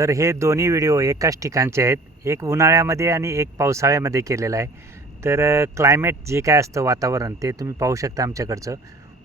तर हे दोन्ही व्हिडिओ एकाच ठिकाणचे आहेत. एक उन्हाळ्यामध्ये आणि एक पावसाळ्यामध्ये केलेला आहे. तर क्लायमेट जे काय असतं वातावरण ते तुम्ही पाहू शकता आमच्याकडचं.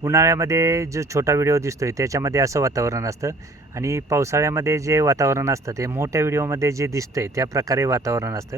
उन्हाळ्यामध्ये जो छोटा व्हिडिओ दिसतोय त्याच्यामध्ये असं वातावरण असतं आणि पावसाळ्यामध्ये जे वातावरण असतं ते मोठ्या व्हिडिओमध्ये जे दिसतंय त्या प्रकारे वातावरण असतं.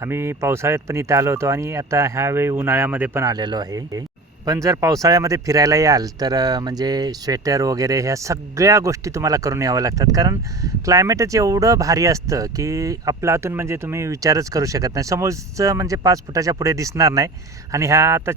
आम्ही पावसाळ्यात पण इथं आलो होतो आणि आता ह्यावेळी उन्हाळ्यामध्ये पण आलेलो आहे. पण जर पावसाळ्यामध्ये फिरायला याल तर म्हणजे स्वेटर वगैरे ह्या सगळ्या गोष्टी तुम्हाला करून याव्या लागतात, कारण क्लायमेटच एवढं भारी असतं की आपल्या हातून म्हणजे तुम्ही विचारच करू शकत नाही. समोरचं म्हणजे 5 फुटाच्या पुढे दिसणार नाही आणि ह्या आता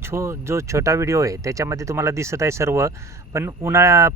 जो छोटा व्हिडिओ आहे त्याच्यामध्ये तुम्हाला दिसत आहे सर्व, पण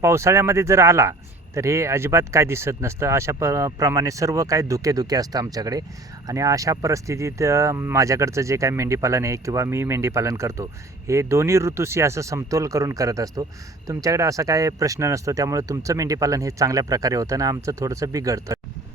पावसाळ्यामध्ये जर आला तर हे अजिबात काय दिसत नसतं. अशा प्रमाणे सर्व काय धुके असतं आमच्याकडे. आणि अशा परिस्थितीत माझ्याकडचं जे काय मेंढीपालन आहे किंवा मी मेंढीपालन करतो हे दोन्ही ऋतूशी असं समतोल करून करत असतो. तुमच्याकडे असा काय प्रश्न नसतो, त्यामुळे तुमचं मेंढीपालन हे चांगल्या प्रकारे होतं आणि आमचं थोडंसं बिघडतं.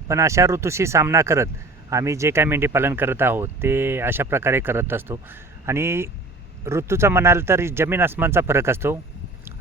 पण अशा ऋतूशी सामना करत आम्ही जे काय मेंढीपालन करत आहोत ते अशा प्रकारे करत असतो. आणि ऋतूचा म्हणाल तर जमीन आसमानचा फरक असतो.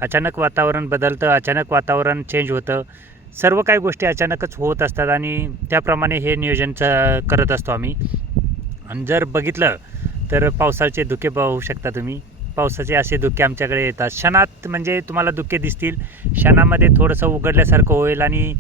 अचानक वातावरण बदलतं, अचानक वातावरण चेंज होतं, सर्व काही गोष्टी अचानकच होत असतात आणि त्याप्रमाणे हे नियोजन करत असतो आम्ही. आणि जर बघितलं तर पावसाचे धुके पाहू शकता तुम्ही. पावसाचे असे धुके आमच्याकडे येतात क्षणात, म्हणजे तुम्हाला धुके दिसतील क्षणामध्ये थोडंसं उघडल्यासारखं होईल आणि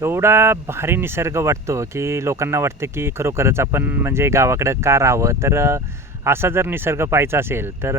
एवढा भारी निसर्ग वाटतो की लोकांना वाटतं की खरोखरच आपण म्हणजे गावाकडं का राहावं. तर असा जर निसर्ग पाहायचा असेल तर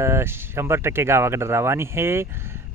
100% गावाकडं राहावं. आणि हे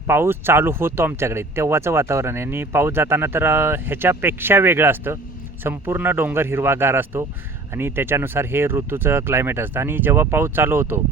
पाऊस चालू होतो आमच्याकडे तेव्हाचं वातावरण आहे आणि पाऊस जाताना तर ह्याच्यापेक्षा वेगळं असतं. संपूर्ण डोंगर हिरवागार असतो आणि त्याच्यानुसार हे ऋतूचं क्लायमेट असतं. आणि जेव्हा पाऊस चालू होतो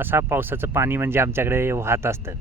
असा पावसाचं पाणी म्हणजे आमच्याकडे वाहत असतं.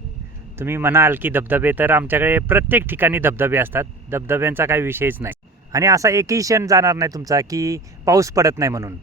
तुम्ही म्हणाल की धबधबे, तर आमच्याकडे प्रत्येक ठिकाणी धबधबे असतात. धबधब्यांचा काही विषयच नाही. आणि असा एकही क्षण जाणार नाही तुमचा की पाऊस पडत नाही म्हणून.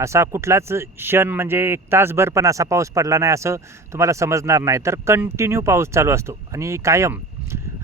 असा कुठलाच क्षण म्हणजे 1 तासभर पण असा पाऊस पडला नाही असं तुम्हाला समजणार नाही. तर कंटिन्यू पाऊस चालू असतो आणि कायम.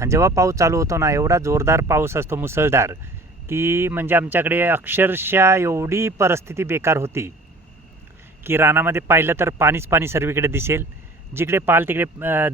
आणि जेव्हा पाऊस चालू होतो ना एवढा जोरदार पाऊस असतो, मुसळधार, की म्हणजे आमच्याकडे अक्षरशः एवढी परिस्थिती बेकार होती की रानामध्ये पाहिलं तर पाणीच पाणी सर्वीकडे दिसेल. जिकडे पाहाल तिकडे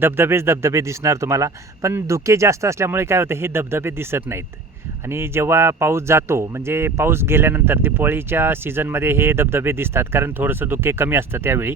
धबधबे दिसणार तुम्हाला. पण धुके जास्त असल्यामुळे काय होतं, हे धबधबे दिसत नाहीत. आणि जेव्हा पाऊस जातो म्हणजे पाऊस गेल्यानंतर दिवाळीच्या सीझनमध्ये हे धबधबे दिसतात, कारण थोडंसं धुके कमी असतं त्यावेळी.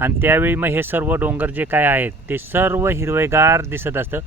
आणि त्यावेळी मग हे सर्व डोंगर जे काय आहेत ते सर्व हिरवेगार दिसत असतं.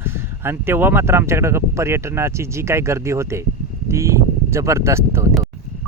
आणि तेव्हा मात्र आमच्याकडं पर्यटनाची जी काही गर्दी होते ती जबरदस्त होतं.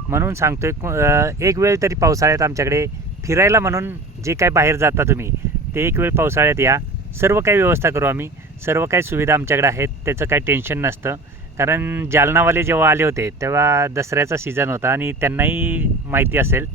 म्हणून सांगतोय एक वेळ तरी पावसाळ्यात आमच्याकडे फिरायला म्हणून जे काय बाहेर जाता तुम्ही ते एक वेळ पावसाळ्यात या. सर्व काही व्यवस्था करू आम्ही, सर्व काही सुविधा आमच्याकडे आहेत, त्याचं काही टेन्शन नसतं. कारण जालनावाले जेव्हा आले होते तेव्हा दसऱ्याचा सीझन होता आणि त्यांनाही माहिती असेल,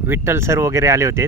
विठ्ठल सर वगैरे आले होते.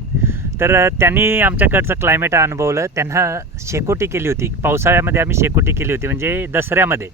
तर त्यांनी आमच्याकडचं क्लायमेट अनुभवलं. त्यांना शेकोटी केली होती पावसाळ्यामध्ये, आम्ही शेकोटी केली होती म्हणजे दसऱ्यामध्ये.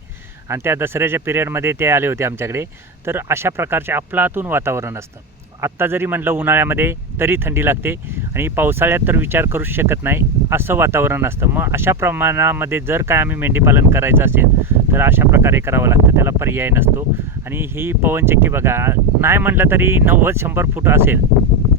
आणि त्या दसऱ्याच्या पिरियडमध्ये ते आले होते आमच्याकडे. तर अशा प्रकारचे अफलातून वातावरण असतं. आत्ता जरी म्हटलं उन्हाळ्यामध्ये तरी थंडी लागते आणि पावसाळ्यात तर विचार करूच शकत नाही असं वातावरण असतं. मग अशा प्रमाणामध्ये जर काय आम्ही मेंढीपालन करायचं असेल तर अशा प्रकारे करावं लागतं, त्याला पर्याय नसतो. आणि ही पवनचक्की बघा, नाही म्हटलं तरी 90-100 फूट असेल,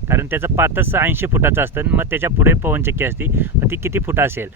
कारण त्याचं पातच 80 फुटाचं असतं. मग त्याच्या पुढे पवनचक्की असते, मग ती किती फुट असेल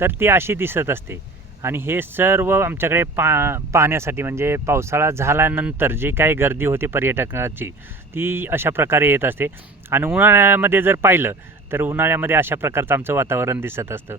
तर ती अशी दिसत असते. आणि हे सर्व आमच्याकडे पाहण्यासाठी म्हणजे पावसाळा झाल्यानंतर जी काही गर्दी होती पर्यटकाची ती अशा प्रकारे येत असते. आणि उन्हाळ्यामध्ये जर पाहिलं तर उन्हाळ्यामध्ये अशा प्रकारचं आमचं वातावरण दिसत असतं,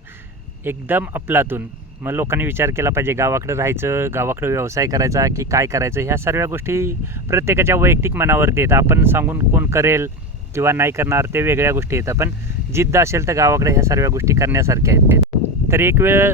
एकदम अफलातून. मग लोकांनी विचार केला पाहिजे गावाकडे राहायचं, गावाकडे व्यवसाय करायचा की काय करायचं. ह्या सर्व गोष्टी प्रत्येकाच्या वैयक्तिक मनावरती येतात. आपण सांगून कोण करेल किंवा नाही करणार ते वेगळ्या गोष्टी येतात, पण जिद्द असेल तर गावाकडे ह्या सर्व गोष्टी करण्यासारख्या आहेत. तर एक वेळ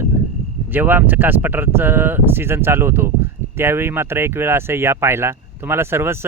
जेव्हा आमचं कासपठारचं सीझन चालू होतो त्यावेळी मात्र एक वेळ असं या पाहायला तुम्हाला सर्वच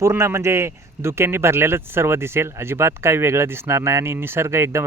पूर्ण म्हणजे धुक्यांनी भरलेलंच सर्व दिसेल, अजिबात काही वेगळं दिसणार नाही आणि निसर्ग एकदम